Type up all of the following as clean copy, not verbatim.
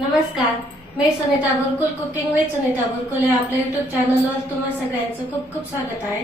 नमस्कार, मी Sunita बुरकुल cooking with Sunita बुरकुल या आपल्या युट्यूब चॅनलवर तुम्हा सगळ्यांचं खूप खूप स्वागत आहे।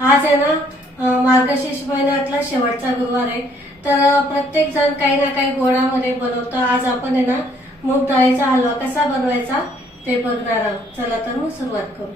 आज आहे ना मार्गशीर्ष महिन्यातला शेवटचा गुरुवार आहे, तर प्रत्येक जण काही ना काही गोडामध्ये बनवतो। आज आपण आहे ना मूग डाळीचा हलवा कसा बनवायचा ते बघणार आहोत। चला तर मग सुरुवात करू।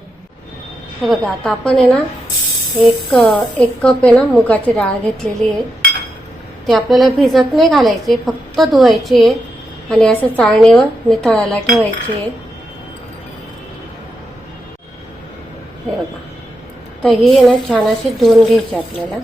हे बघा, आता आपण आहे ना एक कप आहे ना मुगाची डाळ घेतलेली आहे। ते आपल्याला भिजत नाही घालायची, फक्त धुवायची आहे आणि असं चाळणीवर निथळायला ठेवायची आहे। हे बघा, तर ही आहे ना छान अशी धुवून घ्यायची आपल्याला।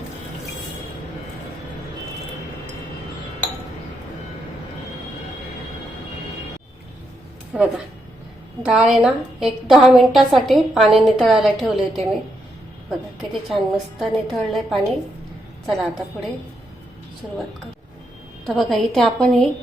हे बघा, डाळ आहे ना 10 मिनिटासाठी पाणी निथळायला ठेवले होते मी। बघा किती छान मस्त निथळलंय पाणी। चला आता पुढे सुरुवात करू। तर बघा, इथे आपण ही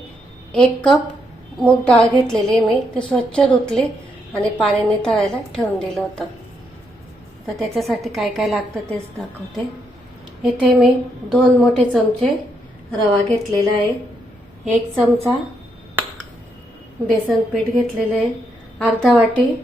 1 कप मूग डाळ घेतलेली मी, ते स्वच्छ धुतली आणि पाणी निथळायला ठेवून दिलं होतं। तर त्याच्यासाठी काय काय लागतं तेच दाखवते। इथे मी 2 मोठे चमचे रवा घेतलेला आहे, 1 चमचा बेसन पीठ घेतलेलं आहे, अर्धा वाटी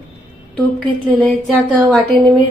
तूप घेतलेलं आहे। ज्या वाटीने मी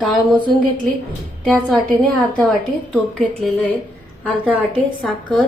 डाळ मोजून घेतली त्याच वाटीने अर्धा वाटी तूप घेतलेलं आहे, अर्धा वाटी साखर,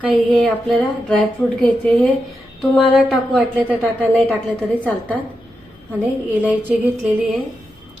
काही हे आपल्याला ड्रायफ्रूट घ्यायचे, हे तुम्हाला टाकू वाटले तर टाका, नाही टाकले तरी चालतात। आणि इलायची घेतलेली आहे।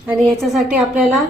आणि याच्यासाठी आपल्याला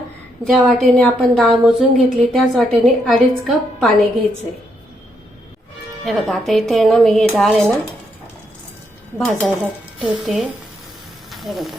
ज्या वाटीने आपण डाळ मोजून घेतली त्याच वाटीने 2.5 कप पाणी घ्यायचे। हे बघा, आता इथे ना मी ही डाळ आहे ना भाजायला ठेवते। हे बघा,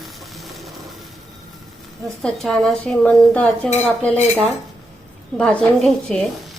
मस्त छान अशी मंद आचेवर आपल्याला ही डाळ भाजून घ्यायची आहे।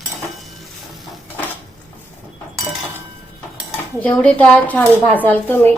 जेवढी डाळ छान भाजाल तुम्ही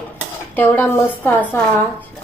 तेवढा मस्त असा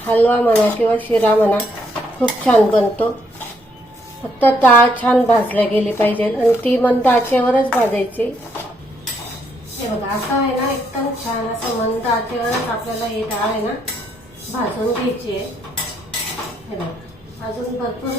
हलवा म्हणा किंवा शिरा म्हणा खूप छान बनतो। फक्त डाळ छान भाजल्या गेली पाहिजे आणि ती मंद आचेवरच भाजायची। हे बघा, असं आहे ना एकदम छान असं मंद आचेवरच आपल्याला ही डाळ आहे ना भाजून घ्यायची आहे। हे बघा, अजून भरपूर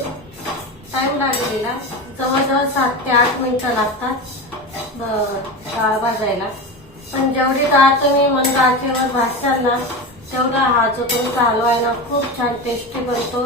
टाइम लागलेला, जवळजवळ 7 ते 8 मिनिटं लागतात डाळ भाजायला। पण जेवढी डाळ तुम्ही मंद आचेवर भाजताल ना तेवढा हा जो तुमचा हलवा आहे ना खूप छान टेस्टी बनतो,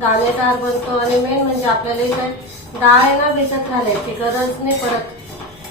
दाणेदार बनतो। आणि मेन म्हणजे आपल्याला इथे डाळ आहे ना भिजत घालायची गरज नाही पडत,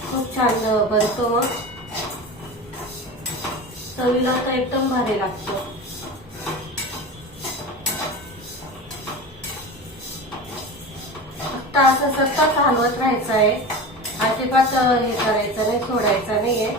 खूप छान बनतो। मग चवीला तर एकदम भारी लागतो। फक्त असं सतत हलवत राहायचं आहे, अजिबात हे करायचं नाही, सोडायचं नाहीये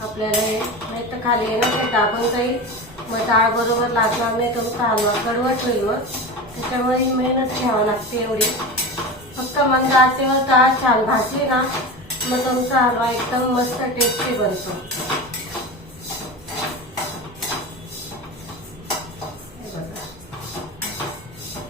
आपल्याला। हे नाही तर खाली आहे ना ते दाबून जाईल, मग डाळ बरोबर लागणार नाही, तुमचा हलवा कडवट होईल। मग त्याच्यामुळे ही मेहनत घ्यावं लागते एवढी। फक्त मंद आचेवर डाळ छान भाजली ना मग तुमचा हलवा एकदम मस्त टेस्टी बनतो। हे बघा,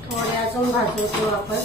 थोडे अजून भाजू घेऊ आपण।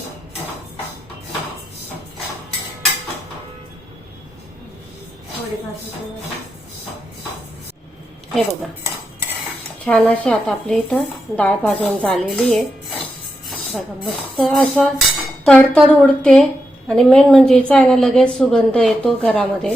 थोडी भाजू। हे बघा, छान अशी आता आपली इथं डाळ भाजून झालेली आहे। बघा, मस्त असं तडतड उडते आणि मेन म्हणजे हिचा आहे ना लगेच सुगंध येतो घरामध्ये,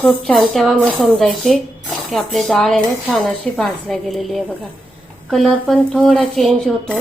खूप छान। तेव्हा मग समजायची की आपली डाळ आहे ना छान अशी भाजल्या गेलेली आहे। बघा, कलर पण थोडा चेंज होतो,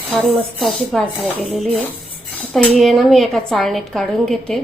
छान मस्त अशी भाजल्या गेलेली आहे। आता ही आहे ना मी एका चाळणीत काढून घेते।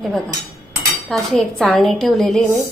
हे बघा, अशी एक चाळणी ठेवलेली आहे मी,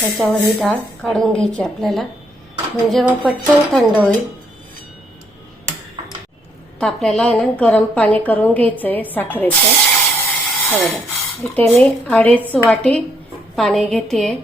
त्याच्यावर ही डाळ काढून घ्यायची आपल्याला, म्हणजे मग पटकन थंड होईल। तर आपल्याला आहे ना गरम पाणी करून घ्यायचं आहे साखरेचं। बघा, इथे मी 2.5 वाटी पाणी घेते।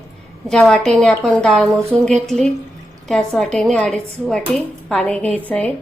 ज्या वाटीने आपण डाळ मोजून घेतली त्याच वाटीने 2.5 वाटी पाणी घ्यायचं आहे।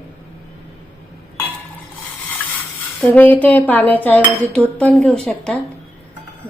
तुम्ही इथे पाण्याच्या ऐवजी दूध पण घेऊ शकता,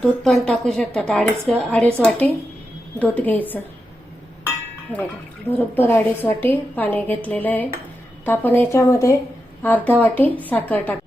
दूध पण टाकू शकतात। 2.5 वाटी दूध घ्यायचं। बघा, बरोबर 2.5 वाटी पाणी घेतलेलं आहे। तर आपण याच्यामध्ये अर्धा वाटी साखर टाक।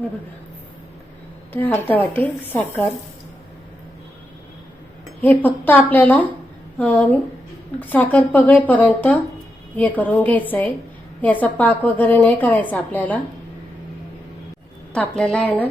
बघा, तर अर्धा वाटी साखर। हे फक्त आपल्याला साखर पगळेपर्यंत हे करून घ्यायचं आहे, याचा पाक वगैरे नाही करायचा आपल्याला। तर आपल्याला आहे ना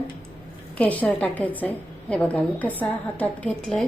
केशर टाकायचं आहे। हे बघा मी कसा हातात घेतलंय,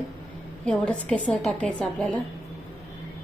एवढंच केसर टाकायचं आपल्याला.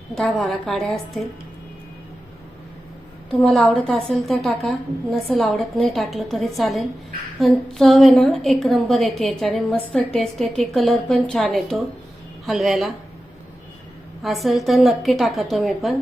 10-12 काड्या असतील. तुम्हाला आवडत असेल तर टाका, नसेल आवडत नाही टाकलं तरी चालेल. पण चव आहे ना एक नंबर येते याच्याने, मस्त टेस्ट येते, कलर पण छान येतो हलव्याला. असेल तर नक्की टाका तुम्ही पण.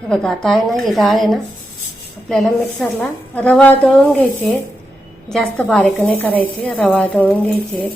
हे बघा आता आहे ना, ही डाळ आहे ना आपल्याला मिक्सरला रवा दळून घ्यायची आहे. जास्त बारीक नाही करायची, रवा दळून घ्यायची आहे.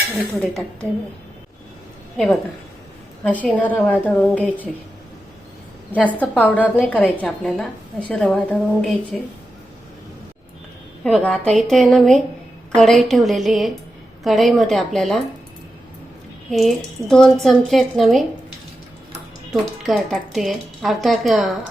थोडी थोडी टाकते मी. हे बघा अशी ना रवा दळून घ्यायची, जास्त पावडर नाही करायची आपल्याला, अशी रवा दळून घ्यायची. हे बघा आता इथे आहे ना मी कढई ठेवलेली आहे. कढईमध्ये आपल्याला हे 2 चमचे आहेत ना मी तूप टाकते. अर्धा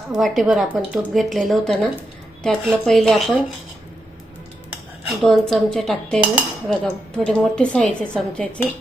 वाटीभर आपण तूप घेतलेलं होतं ना, त्यातलं पहिले आपण 2 चमचे टाकते ना. बघा थोडी मोठी साईज आहे चमच्याची.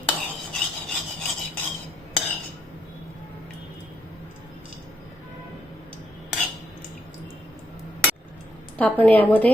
तर आपण यामध्ये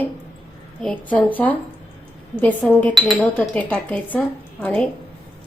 1 चमचा बेसन घेतलेलं होतं ते टाकायचं आणि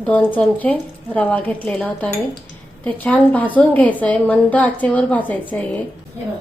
2 चमचे रवा घेतलेला होता मी. ते छान भाजून घ्यायचं आहे, मंद आचेवर भाजायचं आहे. हे बघा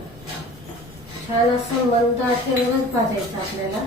छान असं मंद आचेवरच भाजायचं आपल्याला.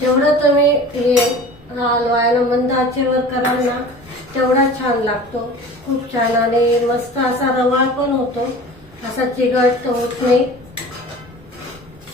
जेवढं तुम्ही हे हलवा आहे ना मंद आचेवर कराल ना तेवढा छान लागतो, खूप छान. आणि मस्त असा रवाळ पण होतो, असा चिकट होत नाही.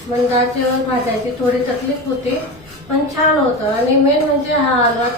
मंद आचेवर भाजायची थोडी तकलीफ होते पण छान होतं. आणि मेन म्हणजे हा हलवा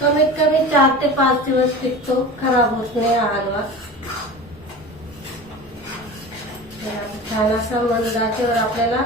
कमीत कमी 4 ते 5 दिवस टिकतो, खराब होत नाही हा हलवा. छान असा मंद आचेवर आपल्याला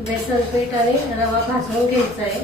बेसन पीठ आणि रवा भाजून घ्यायचा आहे.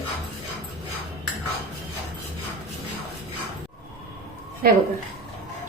हे बघा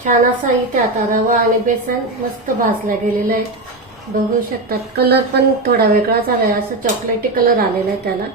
छान असा इथे आता रवा आणि बेसन मस्त भाजला गेलेला आहे. बघू शकतात कलर पण थोडा वेगळा झालाय, असं चॉकलेटी कलर आलेला आहे त्याला.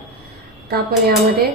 तर आपण यामध्ये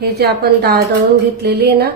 हे जे आपण डाळ दळून घेतलेली आहे ना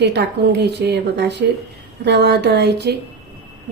ती टाकून घ्यायची आहे. बघा अशी रवा दळायची,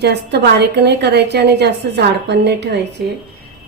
जास्त बारीक नाही करायची आणि जास्त जाड पण नाही ठेवायची.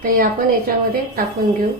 तर हे आपण याच्यामध्ये टाकून घेऊ.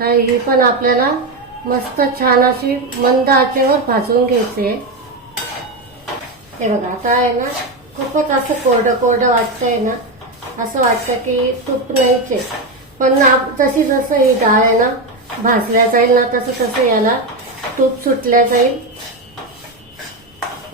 तर ही पण आपल्याला मस्त छान अशी मंद आचेवर भाजून घ्यायची आहे. हे बघा आता आहे ना खूपच असं कोरडं कोरडं वाटतंय ना, असं वाटतं की तूप नाहीच आहे. पण जशी जसं ही डाळ आहे ना भाजल्या जाईल ना तसं तसं याला तूप सुटल्या जाईल.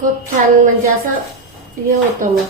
खूप छान म्हणजे असं हे होतं, मग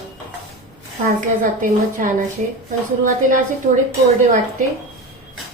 भाजल्या जाते मग छान अशी. पण सुरुवातीला अशी थोडी कोरडी वाटते,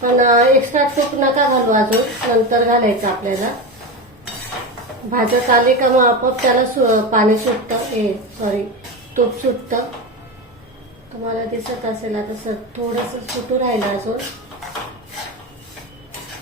पण एक्स्ट्रा तूप नका घालू, अजून नंतर घालायचं आपल्याला. भाजत आली का मग आपोआप त्याला पाणी सुटतं, तूप सुटतं. तुम्हाला दिसत असेल आता थोडंसं सुटू राहिलं अजून.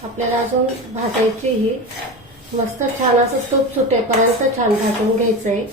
आपल्याला अजून भाजायची ही मस्त छान असं तूप सुटेपर्यंत छान भाजून घ्यायचंय.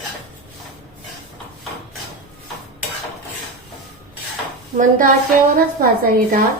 मंद आचेवरच भाजा ही डाळ,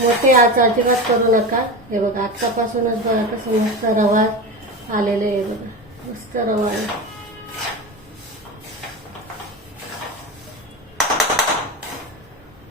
मोठे आच अजिबात करू नका. हे बघा आतापासूनच बघा कसं मस्त रवा आलेलं आहे. बघा मस्त रवा आहे.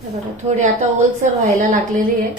हे बघा थोडी आता ओलसर व्हायला लागलेली आहे.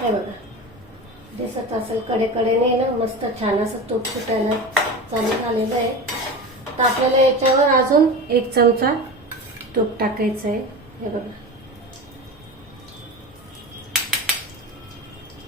हे बघा दिसत असेल कडेकडेने ना मस्त छान असं तूप सुटायला चालू झालेलं आहे. तर आपल्याला याच्यावर अजून 1 चमचा तूप टाकायचं आहे. हे बघा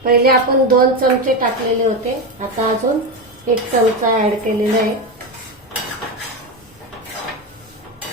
पहिले आपण 2 चमचे टाकलेले होते, आता अजून 1 चमचा ऍड केलेला आहे.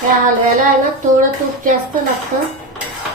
त्या हलव्याला आहे ना थोडं तूप जास्त लागतं,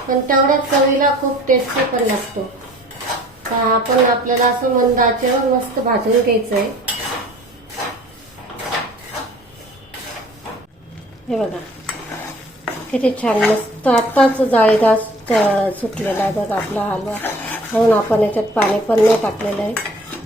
पण तेवढ्याच चवीला खूप टेस्टी पण लागतो. तर आपण आपल्याला असं मंद आचेवर मस्त भाजून घ्यायचं आहे. हे बघा किती छान मस्त आताच जाळीदार सुटलेला आहे बघा आपला हलवा. म्हणून आपण याच्यात पाणी पण नाही टाकलेलं आहे,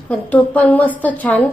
पण तूप पण मस्त छान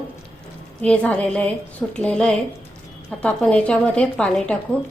हे झालेलं आहे, सुटलेलं आहे. आता आपण याच्यामध्ये पाणी टाकू.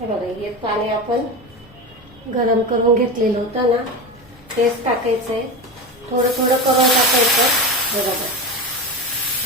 हे बघा हे पाणी आपण गरम करून घेतलेलं होतं ना तेच टाकायचं आहे. थोडं थोडं करून टाकायचं. हे बघा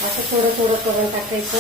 असं थोडं थोडं करून टाकायचं.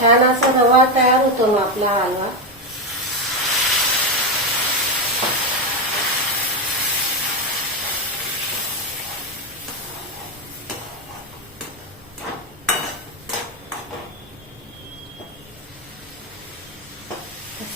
छान असा रवा तयार होतो ना आपला हलवा.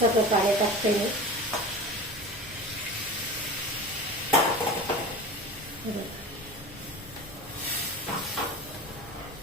सगळं पाणी टाकते मी.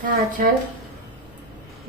हा छान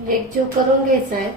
एकजीव करून घ्यायचा आहे.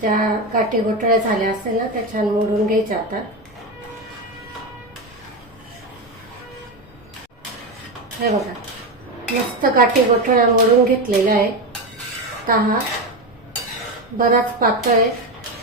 ज्या गाठी गोठळ्या झाल्या असेल ना त्या छान मोडून घ्यायच्या. आता हे बघा मस्त गाठी गोठळ्या मोडून घेतलेल्या आहे. आता हा बराच पातळ आहे.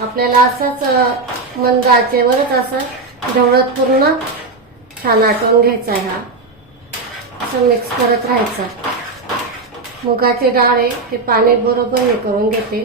आपल्याला असाच मंद आचेवरच असा ढवळत पूर्ण छान आटवून घ्यायचा आहे. हा असं मिक्स करत राहायचा. मुगाची डाळ आहे ते पाणी बरोबर हे करून घेते,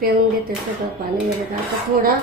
पिळून घेते सगळं पाणी वगैरे. आता थोडा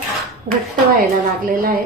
घट्ट व्हायला लागलेला आहे.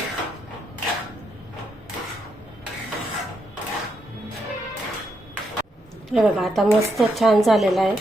हे बघा आता मस्त छान झालेला आहे.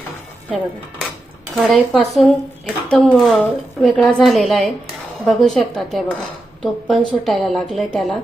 हे बघा कढईपासून एकदम वेगळा झालेला आहे. बघू शकता ते बघा तूप पण सुटायला लागलंय त्याला.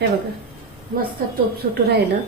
हे बघा मस्त तूप सुटू राहिलं.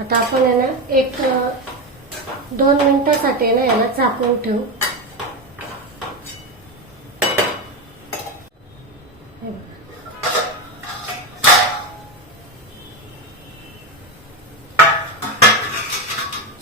आता आपण आहे ना 1-2 मिनिटासाठी ना याला झाकून ठेवू.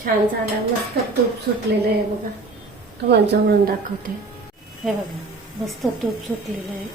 छान झाला मस्त तूप सुटलेलं आहे बघा. तुम्हाला जवळून दाखवते. हे बघा मस्त तूप सुटलेलं आहे.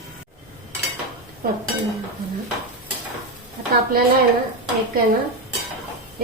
आता आपल्याला आहे ना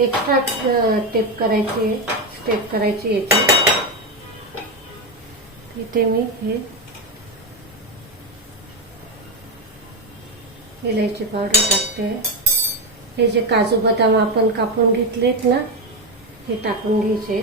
एक्स्ट्रा स्टेप करायची याची. इथे मी हे इलायची पावडर टाकते. हे जे काजू बदाम आपण कापून घेतलेत ना हे टाकून घ्यायचे.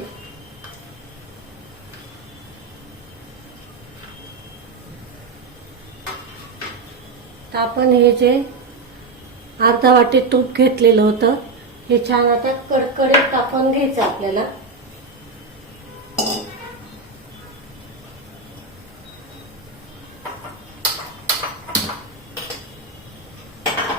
तर आपण हे जे अर्धा वाटी तूप घेतलेलं होतं हे छान आता कडकडीत तापवून घ्यायचं आपल्याला.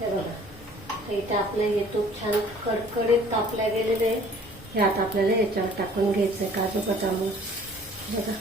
हे बघा इथे आपलं हे तूप छान कडकडीत तापल्या गेलेले आहे. हे आता आपल्याला याच्यावर टाकून घ्यायचंय काजू बदाम. बघा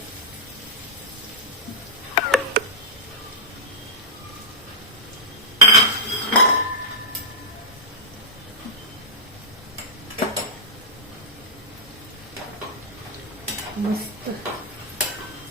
मस्त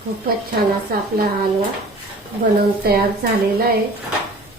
खूपच छान असा आपला हलवा बनवून तयार झालेला आहे.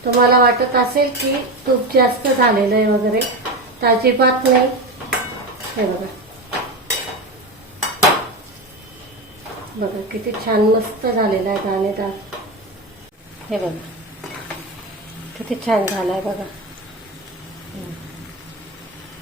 तुम्हाला वाटत असेल की तूप जास्त झालेलं आहे वगैरे, तर अजिबात नाही. हे बघा बघा किती छान मस्त झालेला आहे दाणेदार. हे बघा किती छान झाला आहे बघा.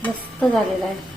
मस्त झालेला आहे.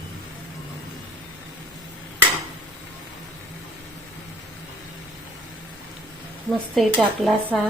मस्त इथे आपला असा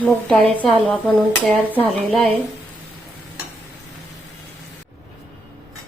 मूग डाळीचा हलवा बनवून तयार झालेला आहे.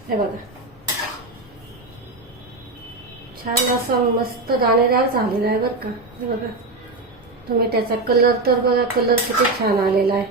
हे बघा छान असा मस्त दाणेदार झालेला आहे बरं का. हे बघा तुम्ही त्याचा कलर तर बघा, कलर किती छान आलेला आहे.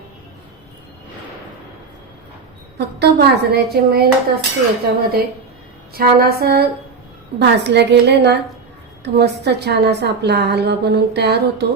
फक्त भाजण्याची मेहनत असते याच्यामध्ये. छान असं भाजलं गेले ना तर मस्त छान असा आपला हलवा बनवून तयार होतो.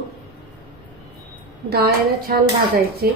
डाळ छान भाजायची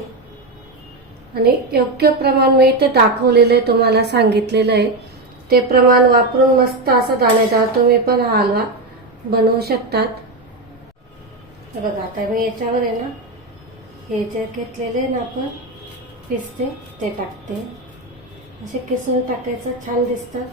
आणि योग्य प्रमाण मी इथे दाखवलेलं आहे, तुम्हाला सांगितलेलं आहे ते प्रमाण वापरून मस्त असा दाणेदार तुम्ही पण हा हलवा बनवू शकतात. बघा आता मी याच्यावर आहे ना हे जे घेतलेले आहे ना आपण पिस्ते ते टाकते. असे किसून टाकायचं छान दिसतात.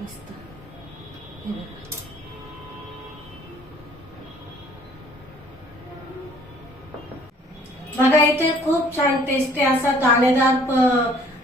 मस्त बघा इथे खूप छान टेस्टी असा दाणेदार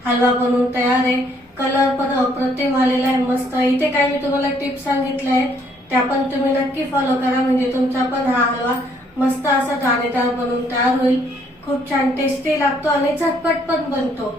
हलवा बनवून तयार आहे. कलर पण अप्रतिम आलेला आहे, मस्त. इथे काय मी तुम्हाला टिप्स सांगितल्या आहेत त्या पण तुम्ही नक्की फॉलो करा, म्हणजे तुमचा पण हा हलवा मस्त असा दाणेदार बनवून तयार होईल. खूप छान टेस्टी लागतो आणि झटपट पण बनतो.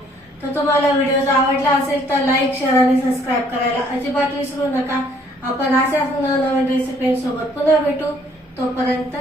तर तुम्हाला व्हिडिओ आवडला असेल तर लाईक, शेअर आणि सबस्क्राईब करायला अजिबात विसरू नका. आपण अशाच नवनवीन रेसिपींसोबत पुन्हा भेटू. तोपर्यंत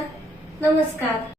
नमस्कार.